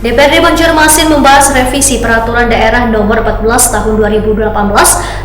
DPRD Banjarmasin membahas revisi Peraturan Daerah Nomor 14 Tahun 2018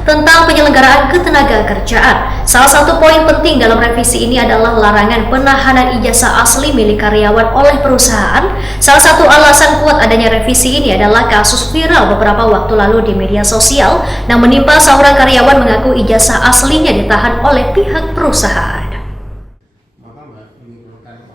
tentang penyelenggaraan ketenagakerjaan. Salah satu poin penting dalam revisi ini adalah larangan penahanan ijazah asli milik karyawan oleh perusahaan. Salah satu alasan kuat adanya revisi ini adalah kasus viral beberapa waktu lalu di media sosial yang menimpa seorang karyawan mengaku ijazah aslinya ditahan oleh pihak perusahaan.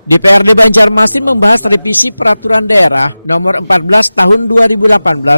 DPRD Banjarmasin membahas revisi Peraturan Daerah Nomor 14 Tahun 2018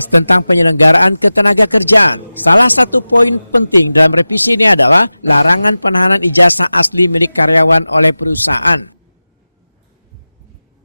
tentang penyelenggaraan ketenagakerjaan. Salah satu poin penting dalam revisi ini adalah larangan penahanan ijazah asli milik karyawan oleh perusahaan.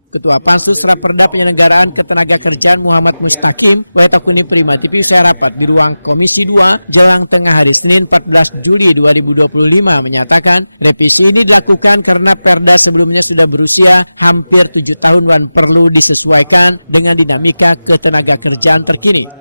Ketua Pansus Raperda Penyelenggaraan Ketenagakerjaan Muhammad Mustaqim Waitakuni Prima TV usai rapat di ruang Komisi 2 jelang tengah hari Senin 14 Juli 2025 menyatakan revisi ini dilakukan karena Perda sebelumnya sudah berusia hampir 7 tahun dan perlu disesuaikan dengan dinamika ketenagakerjaan terkini.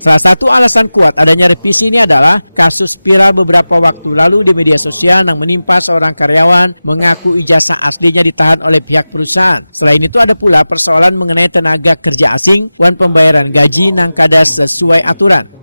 Salah satu alasan kuat adanya revisi ini adalah kasus viral beberapa waktu lalu di media sosial yang menimpa seorang karyawan mengaku ijazah aslinya ditahan oleh pihak perusahaan. Selain itu ada pula persoalan mengenai tenaga kerja asing dan pembayaran gaji yang kada sesuai aturan.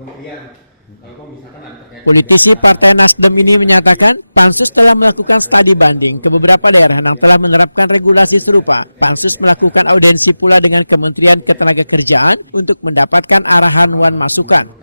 Politisi Partai Nasdem ini menyatakan Pansus telah melakukan studi banding ke beberapa daerah yang telah menerapkan regulasi serupa. Pansus melakukan audiensi pula dengan Kementerian Ketenagakerjaan untuk mendapatkan arahan dan masukan.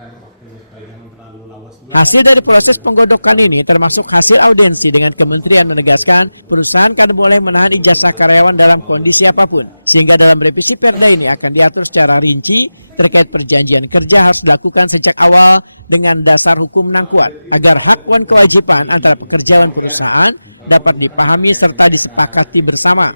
Hasil dari proses penggodokan ini termasuk hasil audiensi dengan kementerian menegaskan perusahaan kan boleh menahan ijazah karyawan dalam kondisi apapun. Sehingga dalam revisi Perda ini akan diatur secara rinci terkait perjanjian kerja harus dilakukan sejak awal dengan dasar hukum yang kuat. Agar hak dan kewajiban antara pekerja dan perusahaan dapat dipahami serta disepakati bersama.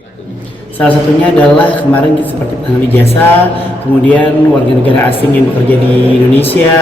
Salah satunya adalah kemarin seperti penahanan ijazah, kemudian warga negara asing yang bekerja di Indonesia,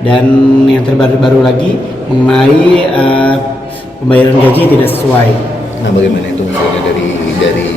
dan yang terbaru-baru lagi mengenai pembayaran gaji tidak sesuai. Nah, bagaimana itu hasilnya dari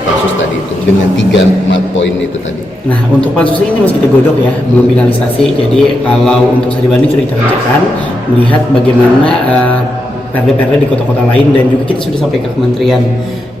pansus tadi itu dengan 3 poin itu tadi? Nah, untuk pansus ini masih kita godok ya, belum finalisasi. Jadi kalau untuk studi banding sudah kita kerjakan, melihat bagaimana perda-perda di kota-kota lain dan juga kita sudah sampai ke kementerian.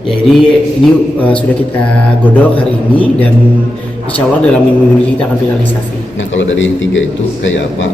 Jadi ini sudah kita godok hari ini dan insya Allah dalam minggu ini kita akan finalisasi. Nah, kalau dari yang 3 itu kayak apa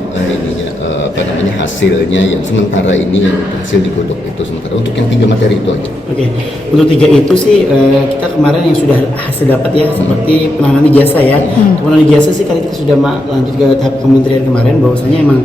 hasilnya yang sementara ini yang hasil digodok itu sementara untuk yang 3 materi itu aja. Oke, untuk 3 itu sih kita kemarin yang sudah hasil dapat ya seperti penahanan ijazah ya. Penahanan ijazah sih karena kita sudah lanjut ke tahap kementerian kemarin bahwasanya emang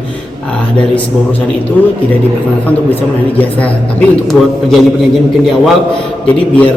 dari sebuah perusahaan itu tidak diperkenankan untuk bisa menahan ijazah. Tapi untuk buat perjanjian mungkin di awal, jadi biar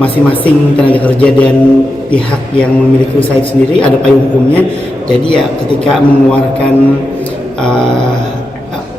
masing-masing tenaga kerja dan pihak yang memiliki usaha itu sendiri ada payung hukumnya. Jadi ya ketika mengeluarkan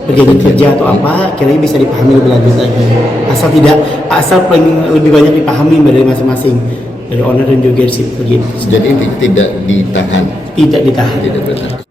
perjanjian kerja atau apa, kiranya bisa dipahami lebih lanjut lagi. Asal lebih banyak dipahami dari masing-masing, dari owner dan juga si pekerja. Jadi intinya tidak ditahan. Tidak ditahan. Tidak bertahan.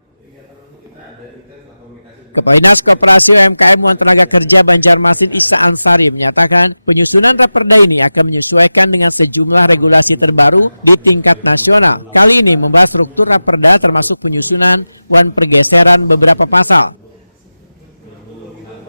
Kepala Dinas Koperasi UMKM dan Tenaga Kerja Banjarmasin Isa Ansari menyatakan penyusunan Raperda ini akan menyesuaikan dengan sejumlah regulasi terbaru di tingkat nasional. Kali ini membahas struktur Raperda termasuk penyusunan dan pergeseran beberapa pasal.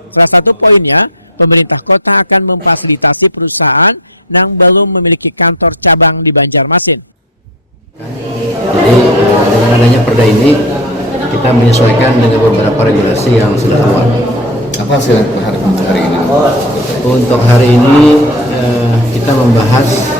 Salah satu poinnya, pemerintah kota akan memfasilitasi perusahaan yang belum memiliki kantor cabang di Banjarmasin. Jadi dengan adanya perda ini kita menyesuaikan dengan beberapa regulasi yang sudah keluar. Apa hasil hari ini? Untuk hari ini kita membahas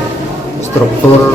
struktur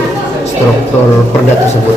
perda tersebut.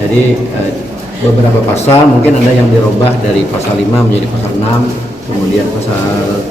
Jadi beberapa pasal mungkin ada yang dirubah dari pasal 5 menjadi pasal 6, kemudian pasal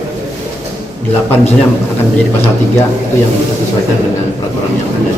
8 misalnya akan menjadi pasal 3, itu yang kita sesuaikan dengan peraturan yang ada.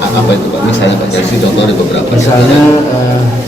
Apa itu Pak? Misalnya Pak, kasih contoh di beberapa. Misalnya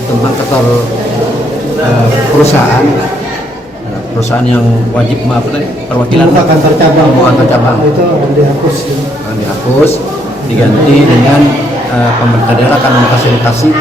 tentang kantor perusahaan yang wajib perwakilan kantor cabang itu akan dihapus, diganti dengan pemerintah daerah akan memfasilitasi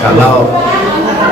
kalau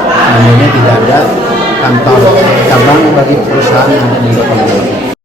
namanya tidak ada kantor cabang bagi perusahaan yang ada di Kota Banjarmasin.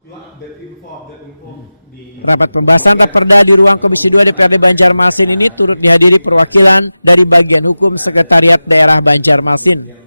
Rapat pembahasan Raperda di ruang Komisi 2 DPRD Banjarmasin ini turut dihadiri perwakilan dari bagian hukum Sekretariat Daerah Banjarmasin.